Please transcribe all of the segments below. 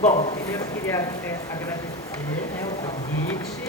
Bom, primeiro eu queria agradecer, né, o convite,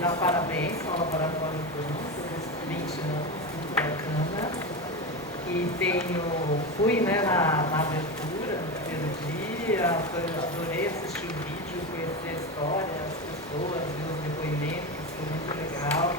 dar parabéns ao Laboratório Campos por 20 anos, muito bacana. E fui, né, na abertura, no primeiro dia, adorei assistir o vídeo, conhecer a história, as pessoas, ver os depoimentos, foi muito legal.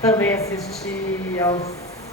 Também assisti aos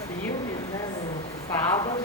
filmes, né, no sábado.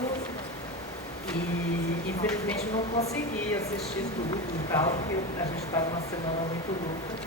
E infelizmente não consegui assistir tudo e tal, porque a gente está numa semana muito louca.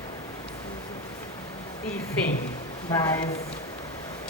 Enfim, mas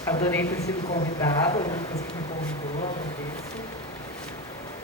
adorei ter sido convidada, o Lucas que me convidou, agradeço.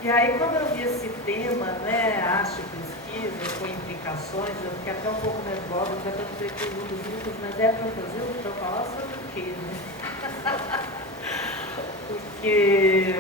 E aí quando eu vi esse tema, né, arte e pesquisa, com implicações, eu fiquei até um pouco nervosa, até para dizer que o Lucas, mas é para fazer, para falar sobre o quê, né? Porque,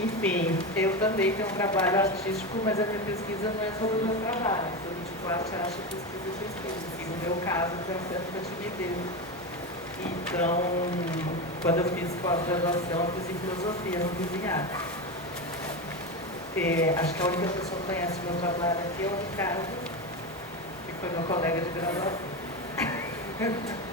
enfim, eu também tenho um trabalho artístico, mas a minha pesquisa não é sobre o meu trabalho, é sobre tipo arte, pesquisa e pesquisa. Assim, no meu caso, tem um certo timidez. Então, quando eu fiz pós-graduação, eu fiz em filosofia, não fiz em arte. Acho que a única pessoa que conhece o meu trabalho aqui é o Ricardo, que foi meu colega de graduação.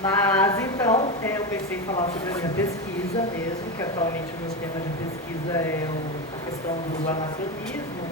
Mas, então, eu pensei em falar sobre a minha pesquisa mesmo, que atualmente o meu tema de pesquisa é a questão do anacronismo,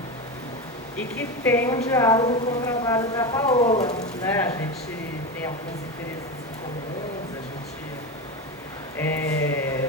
e que tem um diálogo com o trabalho da Paola, né? A gente tem alguns interesses em comuns, a gente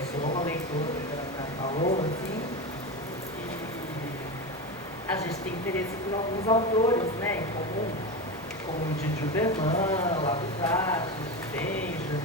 sou uma leitora da Paola, assim, e a gente tem interesse por alguns autores, né, em comum, como o Didi Berman, Labusat, Benjamin.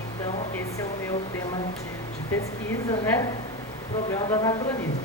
Então, esse é o meu tema de pesquisa, né? O problema do anacronismo.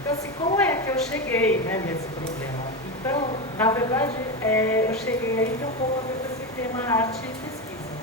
Então, assim, como é que eu cheguei, né, nesse problema? Então, na verdade, eu cheguei aí um pouco a ver esse tema arte e pesquisa.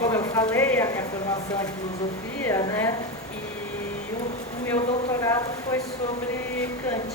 Como eu falei, a minha formação é filosofia, né? E o meu doutorado foi sobre Kant,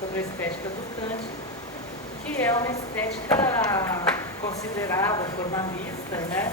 sobre a estética do Kant, que é uma estética considerada formalista, né?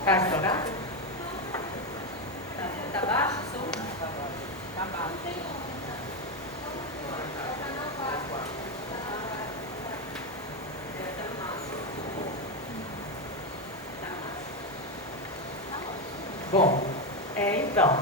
Está estourado? Está baixo o som? Está baixo. Bom, então,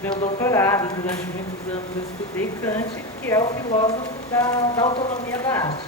meu doutorado, durante muitos anos eu estudei Kant, que é o filósofo da autonomia da arte,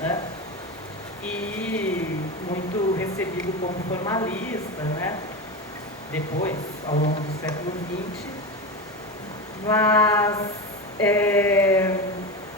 né? E muito recebido como formalista, né? Depois, ao longo do século XX. Mas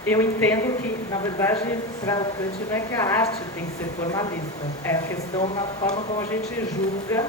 eu entendo que, na verdade, para o Kant não é que a arte tem que ser formalista, é a questão na forma como a gente julga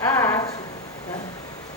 a arte, né?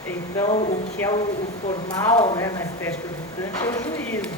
Então, o que é o formal, né, na estética do Kant é o juízo,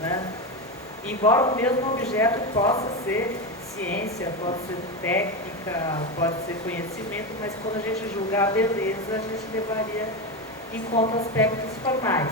né? Embora o mesmo objeto possa ser ciência, pode ser técnica, pode ser conhecimento, mas quando a gente julgar a beleza, a gente levaria em conta aspectos formais,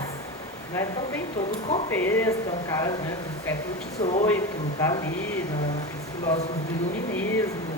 né? Então tem todo o contexto, é um cara, né, do século XVIII, está ali, nos filósofos do iluminismo.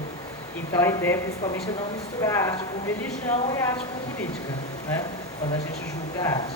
Então a ideia principalmente é não misturar arte com religião e arte com política, né? Quando a gente julga a arte.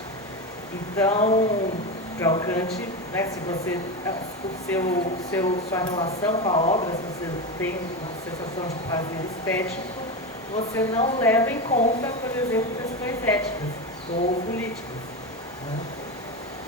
Então, para o Kant, né, se você, sua relação com a obra, se você tem uma sensação de prazer estético, você não leva em conta, por exemplo, questões éticas ou políticas, né?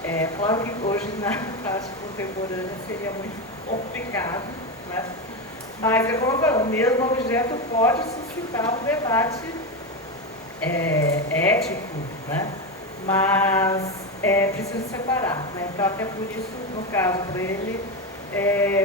É claro que hoje na arte contemporânea seria muito complicado, né? Mas é como eu falo, o mesmo objeto pode suscitar um debate ético, né? Mas precisa separar, né? Então, até por isso, no caso para ele,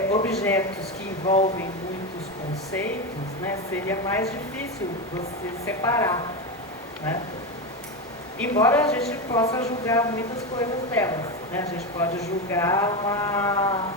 objetos que envolvem muitos conceitos, né, seria mais difícil você separar, né? Embora a gente possa julgar muitas coisas delas, né? A gente pode julgar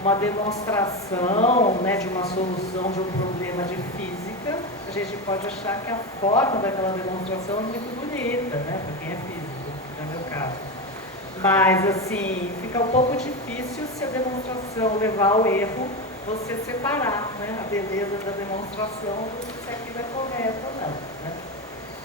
uma demonstração, né, de uma solução de um problema de física, a gente pode achar que a forma daquela demonstração é muito bonita, né, para quem é físico, no meu caso. Mas, assim, fica um pouco difícil se a demonstração levar ao erro, você separar, né, a beleza da demonstração do se aquilo é correto ou não. Né?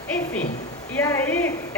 Enfim, e aí,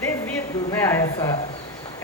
devido, né, a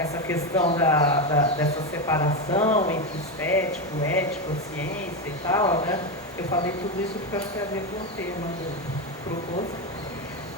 essa questão dessa separação entre estético, ético, ciência e tal, né, eu falei tudo isso porque acho que tem a ver com o tema do propósito.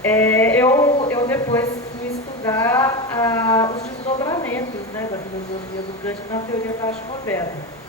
Eu depois fui estudar os desdobramentos, né, da filosofia do Kant na teoria da arte moderna.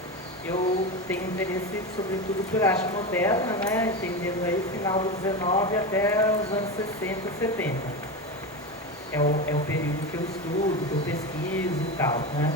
Eu tenho interesse, sobretudo, por arte moderna, né, entendendo aí o final do 19 até os anos 60, 70. É o período que eu estudo, que eu pesquiso e tal, né.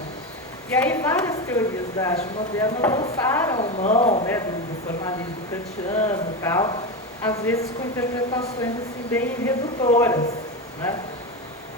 E aí várias teorias da arte moderna lançaram mão, né, do formalismo kantiano e tal, às vezes com interpretações assim, bem redutoras, né?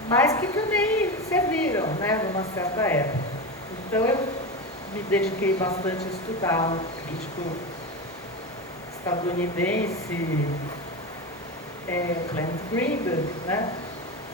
Mas que também serviram, né, numa certa época. Então eu me dediquei bastante a estudar um crítico estadunidense, Clement Greenberg, né,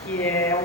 que é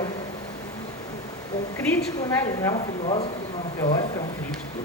um crítico, né, ele não é um filósofo, não é um teórico, é um crítico,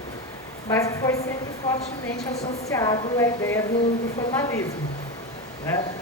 mas que foi sempre fortemente associado à ideia do formalismo. Né?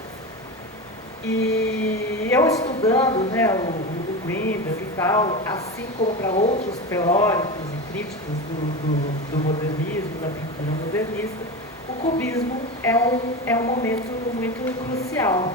E eu estudando, né, o Greenberg e tal, assim como para outros teóricos e críticos do modernismo, da pintura modernista, o cubismo é um momento muito crucial.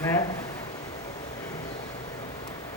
Né?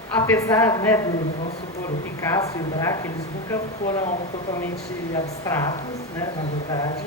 Apesar, né, vamos supor, o Picasso e o Braque, eles nunca foram totalmente abstratos, né, na verdade,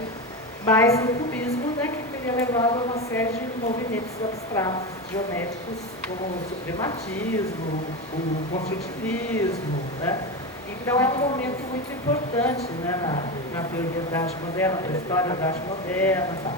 mas o cubismo, né, que teria levado a uma série de movimentos abstratos, geométricos, como o suprematismo, o construtivismo, né? Então é um momento muito importante, né, na teoria da arte moderna, na história da arte moderna. Tá?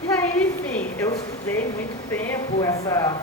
E aí, enfim, eu estudei muito tempo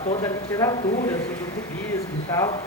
toda a literatura sobre o cubismo e tal.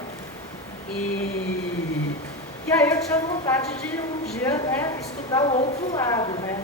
E aí eu tinha vontade de um dia, né, estudar o outro lado, né?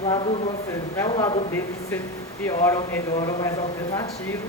O lado, não é o lado B de ser pior ou melhor ou mais alternativo,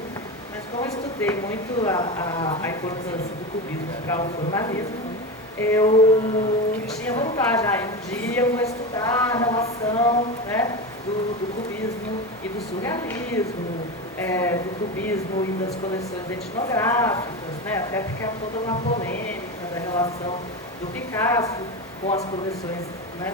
mas como eu estudei muito a importância do cubismo para o formalismo, eu tinha vontade, um dia eu vou estudar a relação, né, do cubismo e do surrealismo, do cubismo e das coleções etnográficas, né, até porque há toda uma polêmica da relação do Picasso com as coleções, né,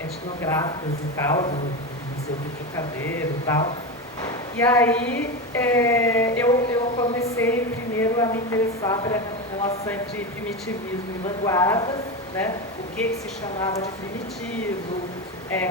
etnográficas e tal, do Museu do Trocadeiro e tal. E aí eu comecei primeiro a me interessar pela relação entre primitivismo e vanguardas, né? O que se chamava de primitivo,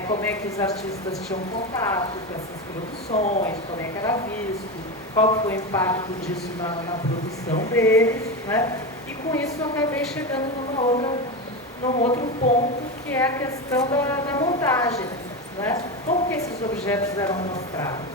como é que os artistas tinham contato com essas produções, como é que era visto, qual foi o impacto disso na produção deles, né? E com isso eu acabei chegando num outro ponto, que é a questão da montagem, né? Como que esses objetos eram mostrados?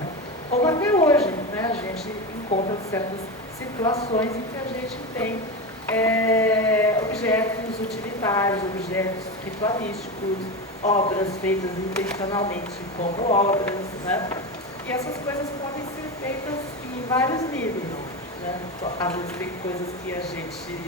Né? Como até hoje, né? A gente encontra certas situações em que a gente tem objetos utilitários, objetos ritualísticos, obras feitas intencionalmente como obras, né? E essas coisas podem ser feitas em vários níveis, né? Às vezes tem coisas que a gente,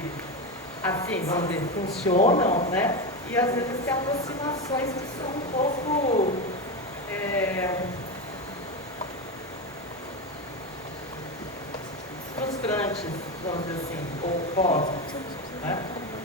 assim, vamos dizer, funcionam, né? E às vezes tem aproximações que são um pouco frustrantes, vamos dizer assim, ou postos, né?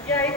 E aí,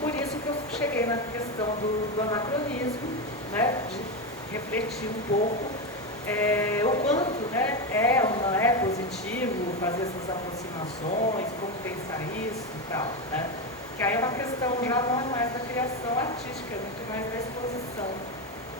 por isso que eu cheguei na questão do anacronismo, né? De refletir um pouco o quanto, né, ou não é positivo fazer essas aproximações, como pensar isso e tal, né? Que aí é uma questão já não é mais da criação artística, é muito mais da exposição,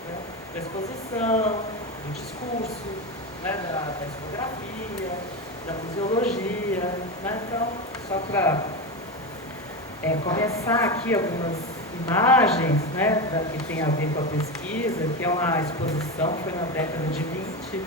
né? Da exposição, do discurso, né? da etnografia, da museologia, né? Então, só para começar aqui algumas imagens, né, que tem a ver com a pesquisa, que é uma exposição que foi na década de 20,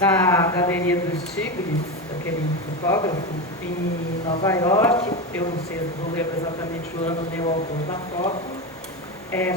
da Galeria dos Tigres, daquele fotógrafo, em Nova York. Eu não sei, não lembro exatamente o ano nem o autor da foto,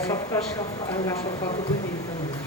só porque eu acho a foto bonita mesmo.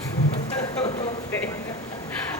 Não tem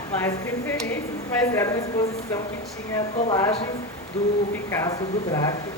mais referências, mas era uma exposição que tinha colagens do Picasso e do Braque,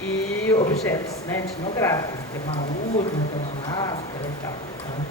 e objetos, né, etnográficos, tem uma urna, tem uma máscara e tal. Né?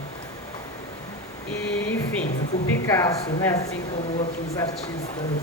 E, enfim, o Picasso, né, assim como outros artistas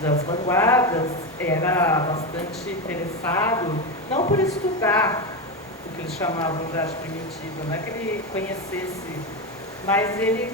das vanguardas, era bastante interessado, não por estudar o que eles chamavam de arte primitiva, não é que ele conhecesse, mas ele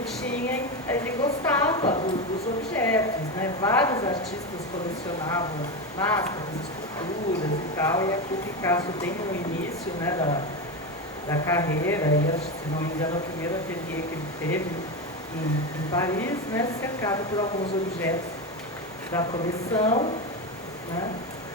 gostava dos objetos, né? Vários artistas colecionavam máscaras, esculturas e tal, e aqui o Picasso tem no início, né, da carreira, e se não me engano a primeira ateliê que ele teve em Paris, né, cercado por alguns objetos da coleção, né?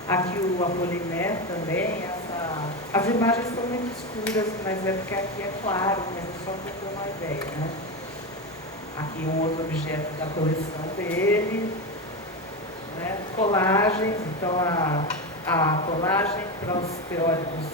Aqui o Apollinaire também, as imagens estão muito escuras, mas é porque aqui é claro, mas é só para ter uma ideia, né? Aqui um outro objeto da coleção dele, né? Colagens, então a colagem para os teóricos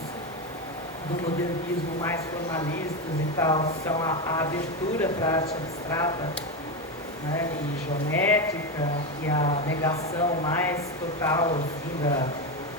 do modernismo mais formalistas e tal, são a abertura para a arte abstrata, né, e geométrica, e a negação mais total assim,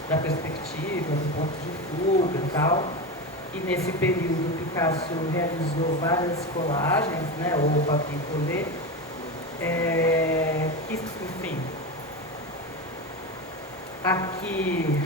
da perspectiva, do ponto de fuga e tal. E nesse período Picasso realizou várias colagens, né, ou papier-collé, que, enfim, aqui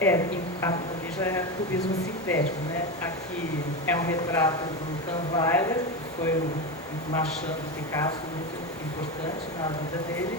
ali já é cubismo sintético, né? Aqui é um retrato do Kahnweiler, que foi um marchand do Picasso muito importante na vida dele,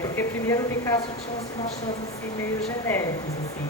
porque primeiro o Picasso tinha uns marchands assim, meio genéricos, assim,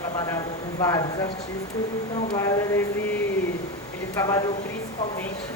trabalhava com vários artistas, e o Kahnweiler ele trabalhou principalmente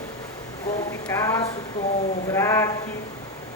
com o Picasso, com o Braque.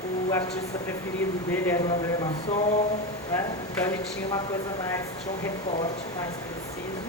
O artista preferido dele era o André Masson, né? Então ele tinha uma coisa mais, tinha um recorte mais preciso,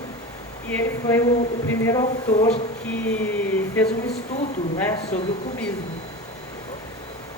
e ele foi o primeiro autor que fez um estudo, né, sobre o cubismo.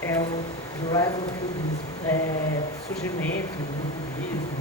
O Rise of Cubism, surgimento do cubismo,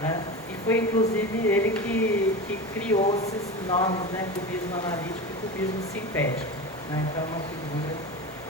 né? E foi inclusive ele que criou esses nomes, né, cubismo analítico e cubismo sintético, né? Então é uma figura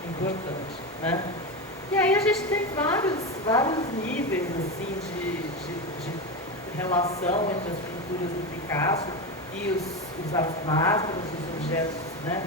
importante, né? E aí a gente tem vários níveis assim, de relação entre as pinturas do Picasso e as máscaras, os objetos, né?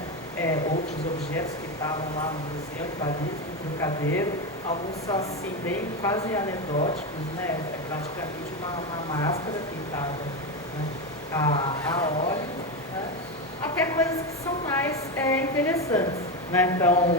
Outros objetos que estavam lá no museu em Paris, no Trocadeiro. Alguns são assim, bem quase anedóticos, né? É praticamente uma máscara pintada, né, a óleo, né? Até coisas que são mais interessantes, né? Então,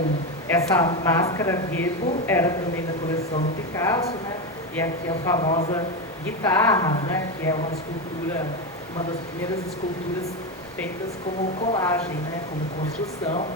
essa máscara Guebo era também da coleção do Picasso, né? E aqui a famosa guitarra, né? Que é uma escultura, uma das primeiras esculturas feitas como colagem, né? Como construção.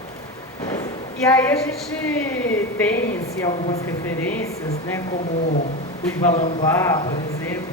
E aí a gente tem assim, algumas referências, né? Como o Yves Lambert, por exemplo,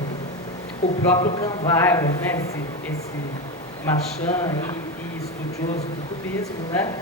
o próprio Kahnweiler, né? Esse marchand e estudioso do cubismo, né?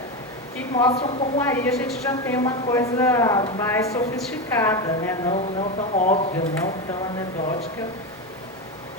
Que mostram como aí a gente já tem uma coisa mais sofisticada, né? Não tão óbvia, não tão anedótica,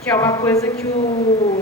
que é uma coisa que o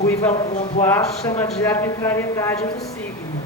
Yves Lambert chama de arbitrariedade do signo,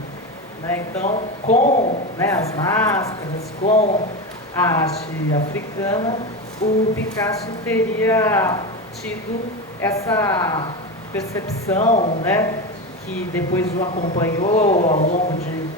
né? Então, com, né, as máscaras, com a arte africana, o Picasso teria tido essa percepção, né, que depois o acompanhou ao longo de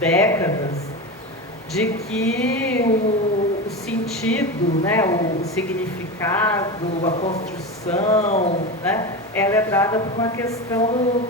décadas, de que o sentido, né, o significado, a construção, né, ela é dada por uma questão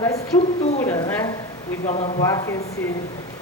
da estrutura, né? O Yves Lambert, que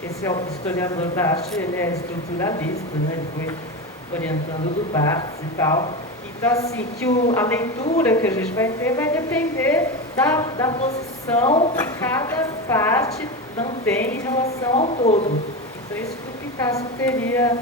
esse é o historiador da arte, ele é estruturalista, né? Ele foi orientando do Barthes e tal. Então, assim, que a leitura que a gente vai ter vai depender da posição que cada parte mantém em relação ao todo. Então, isso que o Picasso teria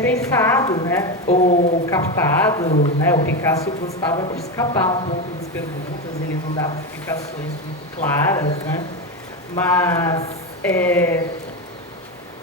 pensado, né? Ou captado, né? O Picasso gostava de escapar um pouco das perguntas, ele não dava explicações muito claras, né? Mas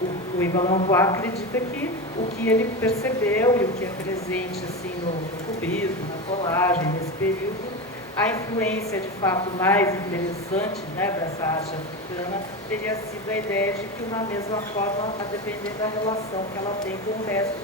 o Yves Lambert acredita que o que ele percebeu e o que é presente assim, no cubismo, na colagem, nesse período, a influência, de fato, mais interessante, né, dessa arte africana teria sido a ideia de que, uma mesma forma, a depender da relação que ela tem com o resto,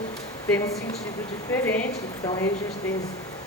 tem um sentido diferente. Então, aí a gente tem os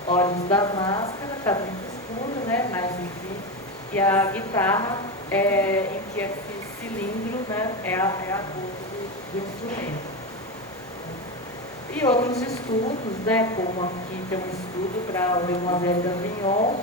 olhos da máscara, está muito escuro, né, mas enfim, e a guitarra, em que esse cilindro, né, é a boca do instrumento. E outros estudos, né, como aqui tem um estudo para o Demoiselle d'Avignon,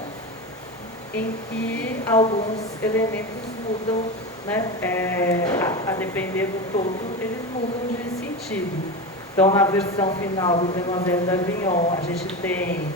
em que alguns elementos mudam, né, a depender do todo, eles mudam de sentido. Então, na versão final do Demoiselle d'Avignon, a gente tem,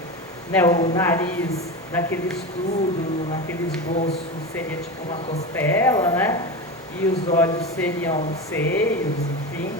né, o nariz naquele estudo, naquele esboço, seria tipo uma costela, né, e os olhos seriam seios, enfim.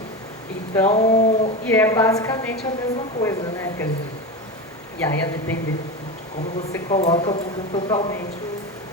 Então, e é basicamente a mesma coisa, né? Quer dizer, e aí, a depender de como você coloca, muda totalmente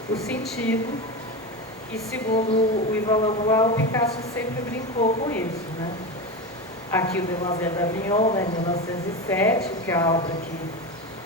o sentido. E segundo o Yves Lambert, o Picasso sempre brincou com isso, né? Aqui o Demoiselle d'Avignon, né, 1907, que é a obra que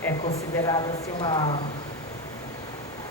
é considerada assim uma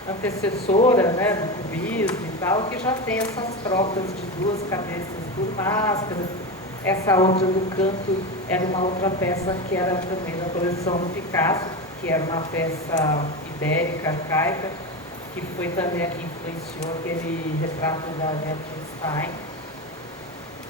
antecessora, né, do cubismo e tal, que já tem essas trocas de duas cabeças por máscara. Essa outra do canto era uma outra peça que era também da coleção do Picasso, que era uma peça ibérica, arcaica, que foi também a que influenciou aquele retrato da Beatriz Stein.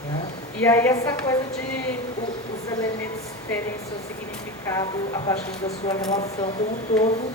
Né? E aí essa coisa de os elementos terem seu significado a partir da sua relação com o todo,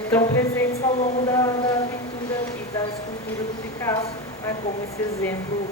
estão presentes ao longo da pintura e da escultura do Picasso, né? Como esse exemplo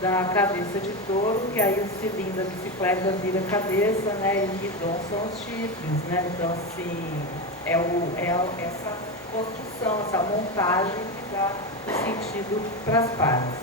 da cabeça de touro, que aí o cilindro da bicicleta vira cabeça, né, e o guidão são os chifres, né? Então, assim, essa construção, essa montagem que dá o sentido para as partes.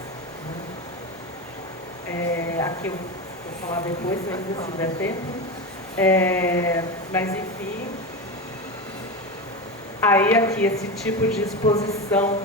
Aqui eu vou falar depois, se der tempo. Mas, enfim, aí aqui esse tipo de exposição,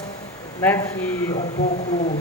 né, que um pouco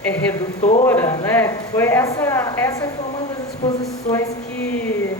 redutora, né? Essa foi uma das exposições que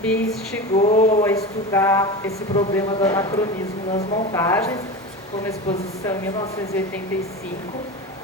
me instigou a estudar esse problema do anacronismo nas montagens. Foi uma exposição em 1985,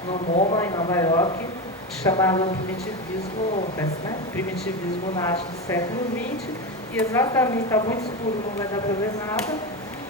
no MoMA, em Nova York, chamada Primitivismo, né? Primitivismo na arte do século XX, e exatamente, está muito escuro, não vai dar para ver nada,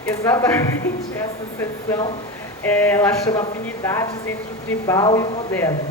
exatamente essa seção. Ela chama Afinidades entre o Tribal e o Moderno.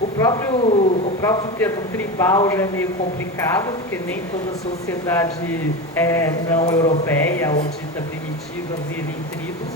O próprio termo tribal já é meio complicado, porque nem toda sociedade não europeia ou dita primitiva vive em tribos,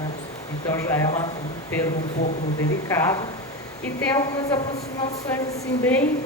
né? Então já é um termo um pouco delicado. E tem algumas aproximações assim, bem,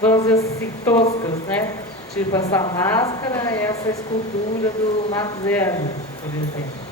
vamos dizer assim, toscas, né? Tipo essa máscara e essa escultura do Max Ernst, por exemplo.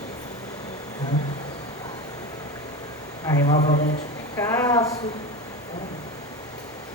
Aí novamente o Picasso, né?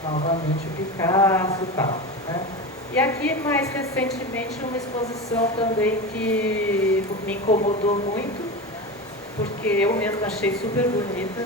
Novamente o Picasso e tal, né? E aqui mais recentemente uma exposição também que me incomodou muito, porque eu mesma achei super bonita.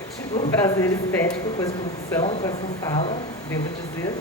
Eu tive um prazer estético com a exposição, com essa sala, devo dizer.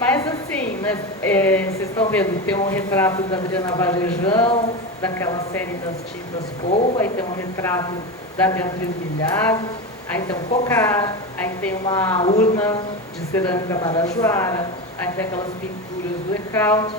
Mas assim, né, vocês estão vendo, tem um retrato da Adriana Varejão, daquela série das tintas polvo, aí tem um retrato da Beatriz Milhago, aí tem um cocar, aí tem uma urna de cerâmica marajoara, aí tem aquelas pinturas do Ecaute,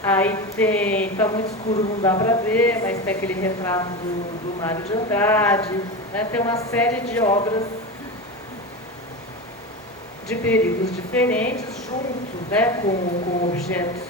aí tem, está muito escuro, não dá para ver, mas tem aquele retrato do Mário de Andrade, né, tem uma série de obras de períodos diferentes, junto, né, com objetos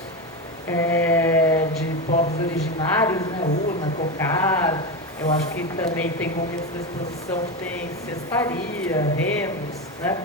de povos originários, né, urna, cocar. Eu acho que também tem momentos da exposição que tem cestaria, remos, né?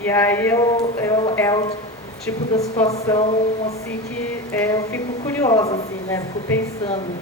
E aí é o tipo da situação assim que eu fico curiosa, assim, né? Fico pensando.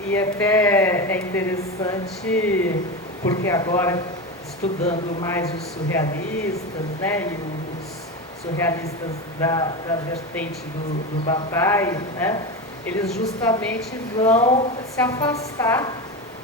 E até é interessante, porque agora, estudando mais os surrealistas, né, e os surrealistas da vertente do Bataille, né, eles justamente vão se afastar,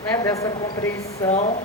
né, dessa compreensão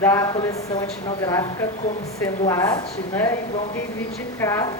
da coleção etnográfica como sendo arte, né, e vão reivindicar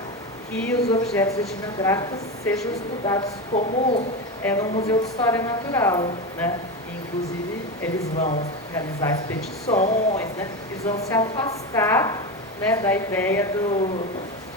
que os objetos etnográficos sejam estudados como no Museu de História Natural, né? Inclusive, eles vão realizar expedições, né? Eles vão se afastar, né, da ideia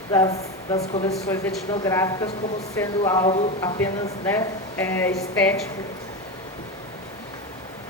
das coleções etnográficas como sendo algo apenas, né, estético.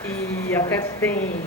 E até tem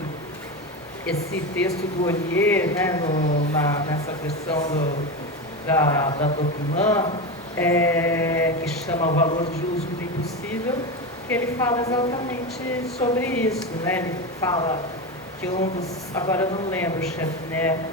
esse texto do Ollier, né, nessa versão da Document, que chama O Valor de Uso do Impossível, que ele fala exatamente sobre isso, né? Ele fala que agora eu não lembro, né,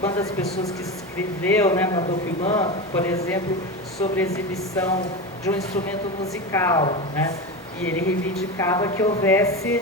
uma das pessoas que escreveu, né, na Document, por exemplo, sobre a exibição de um instrumento musical, né? E ele reivindicava que houvesse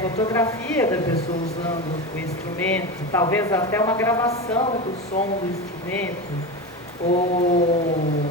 fotografia da pessoa usando o instrumento, talvez até uma gravação do som do instrumento, ou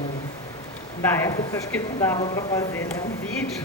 na época acho que não dava para fazer, né, um vídeo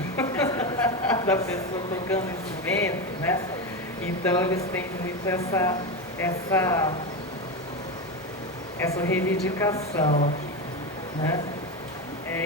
da pessoa tocando o instrumento, né? Então eles têm muito essa reivindicação aqui, né?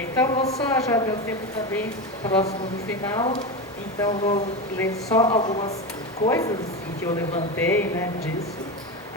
Então vou só, já meu tempo também próximo do final, então vou ler só algumas coisas assim, que eu levantei, né, disso,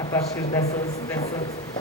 a partir dessas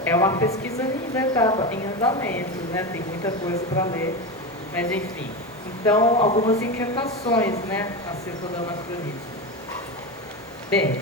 é uma pesquisa em andamento, né, tem muita coisa para ler, mas enfim. Então, algumas inquietações, né, acerca do anacronismo. Bem,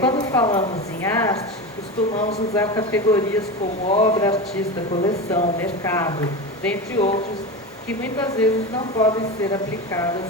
quando falamos em arte, costumamos usar categorias como obra, artista, coleção, mercado, dentre outros, que muitas vezes não podem ser aplicadas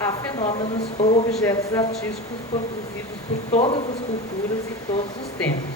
a fenômenos ou objetos artísticos produzidos por todas as culturas e todos os tempos.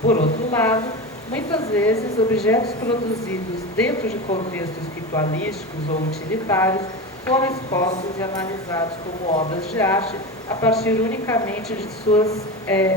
Por outro lado, muitas vezes objetos produzidos dentro de contextos ritualísticos ou utilitários foram expostos e analisados como obras de arte a partir unicamente de suas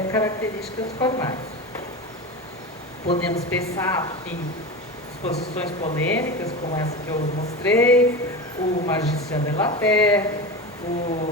características formais. Podemos pensar em exposições polêmicas, como essa que eu mostrei, o Magicien de la Terre,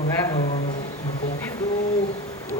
né, no Pompidou,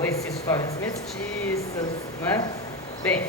essas histórias mestiças, né? Bem,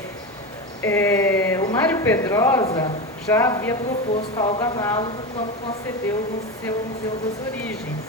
o Mário Pedrosa já havia proposto algo análogo quando concebeu o seu Museu das Origens.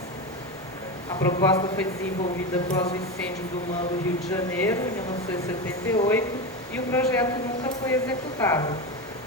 A proposta foi desenvolvida após o incêndio do MAN do Rio de Janeiro, em 1978, e o projeto nunca foi executado,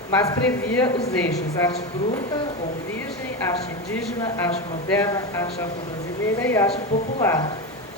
mas previa os eixos arte bruta ou virgem, arte indígena, arte moderna, arte afro-brasileira e arte popular,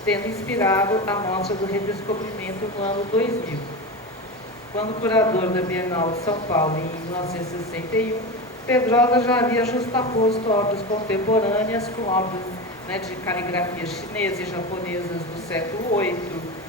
tendo inspirado a mostra do redescobrimento no ano 2000. Quando curador da Bienal de São Paulo, em 1961, Pedrosa já havia justaposto obras contemporâneas com obras, né, de caligrafia chinesa e japonesas do século VIII,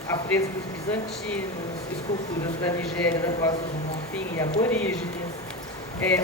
afrescos bizantinos, esculturas da Nigéria, da Costa do Marfim e aborígenes,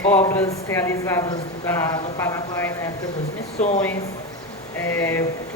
obras realizadas no Paraguai na época das missões,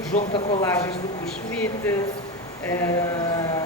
junto a colagens do Pusch-Witters,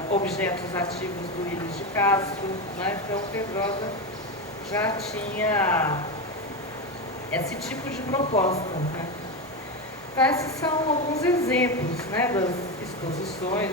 objetos ativos do Willis de Castro, né? Então Pedrosa já tinha esse tipo de proposta, né? Então, esses são alguns exemplos, né, das exposições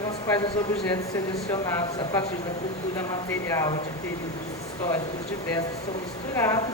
nas quais os objetos selecionados a partir da cultura material e de períodos históricos diversos são misturados,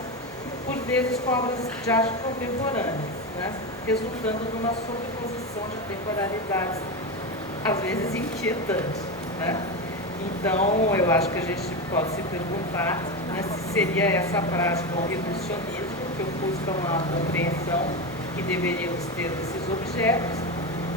por vezes com obras de arte contemporâneas, né, resultando numa sobreposição de temporalidades, às vezes inquietantes, né? Então, eu acho que a gente pode se perguntar, né, se seria essa prática um reducionismo que busca uma compreensão que deveríamos ter desses objetos,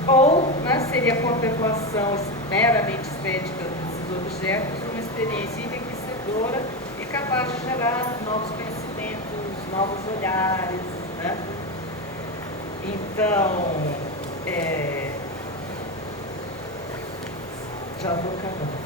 ou, né, seria a contemplação meramente estética desses objetos uma experiência enriquecedora e capaz de gerar novos conhecimentos, novos olhares, né? Então, já vou acabando.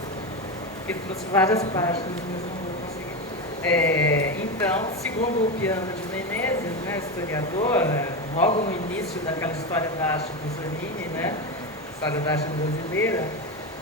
Eu trouxe várias páginas, mas não vou conseguir. Então, segundo o Piano de Menezes, né, historiador, logo no início daquela história da arte do Zanini, né, história da arte brasileira,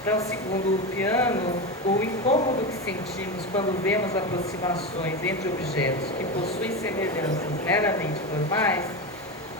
então, segundo o Piano, o incômodo que sentimos quando vemos aproximações entre objetos que possuem semelhanças meramente formais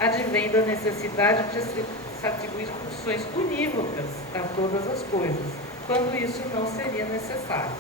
advém da necessidade de se atribuir funções unívocas a todas as coisas, quando isso não seria necessário.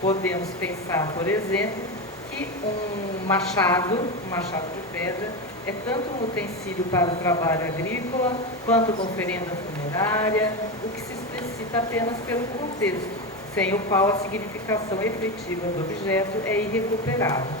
Podemos pensar, por exemplo, que um machado de pedra, é tanto um utensílio para o trabalho agrícola, quanto uma oferenda funerária, o que se explicita apenas pelo contexto, sem o qual a significação efetiva do objeto é irrecuperável.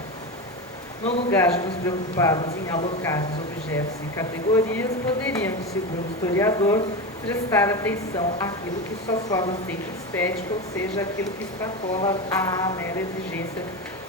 No lugar de nos preocuparmos em alocar os objetos em categorias, poderíamos, segundo o historiador, prestar atenção àquilo que sua forma tem estética, ou seja, aquilo que extrapola a mera exigência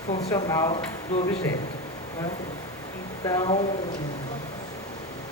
funcional do objeto, né? Então,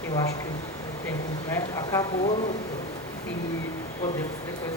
eu acho que o tempo, né, acabou e podemos depois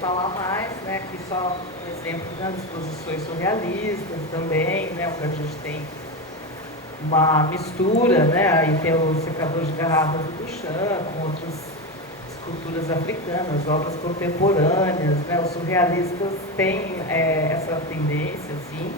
falar mais, né? Aqui só um exemplo das exposições surrealistas também, né? Onde a gente tem uma mistura, né? Aí tem o secador de garrafas do Duchamp, com outras esculturas africanas, obras contemporâneas, né? Os surrealistas têm essa tendência, assim,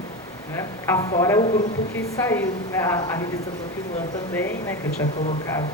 né? Afora o grupo que saiu, né? A revista Tokyo também, né? Que eu tinha colocado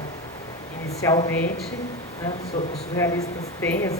inicialmente, né? Os surrealistas têm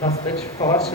bastante forte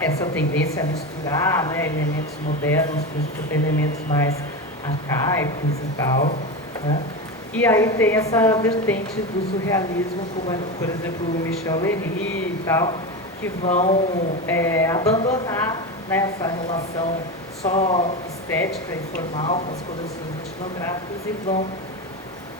essa tendência a misturar, né? Elementos modernos com elementos mais arcaicos e tal, né? E aí tem essa vertente do surrealismo, como, por exemplo, o Michel Léry e tal, que vão abandonar, né, essa relação só estética e formal com as coleções etnográficas e vão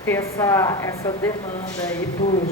ter essa demanda aí por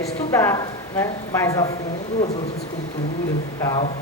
estudar, né, mais a fundo as outras culturas e tal,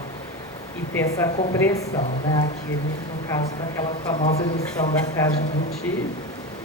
e ter essa compreensão, né? Aqui no caso daquela famosa edição da Cage Gucci,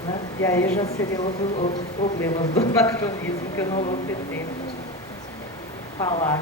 né? E aí já seria outros problemas do anacronismo que eu não vou ter tempo de falar.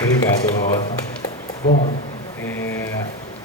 Obrigado, Rosa. Bom,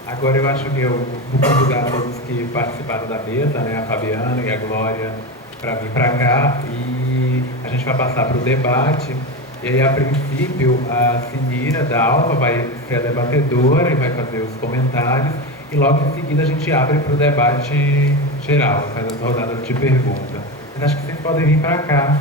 agora eu acho que eu vou convidar todos que participaram da mesa, né, a Fabiana e a Glória, para vir para cá e a gente vai passar para o debate. E aí, a princípio, a Sinira Dalva vai ser a debatedora e vai fazer os comentários e logo em seguida a gente abre para o debate geral, faz as rodadas de pergunta. Mas acho que vocês podem vir para cá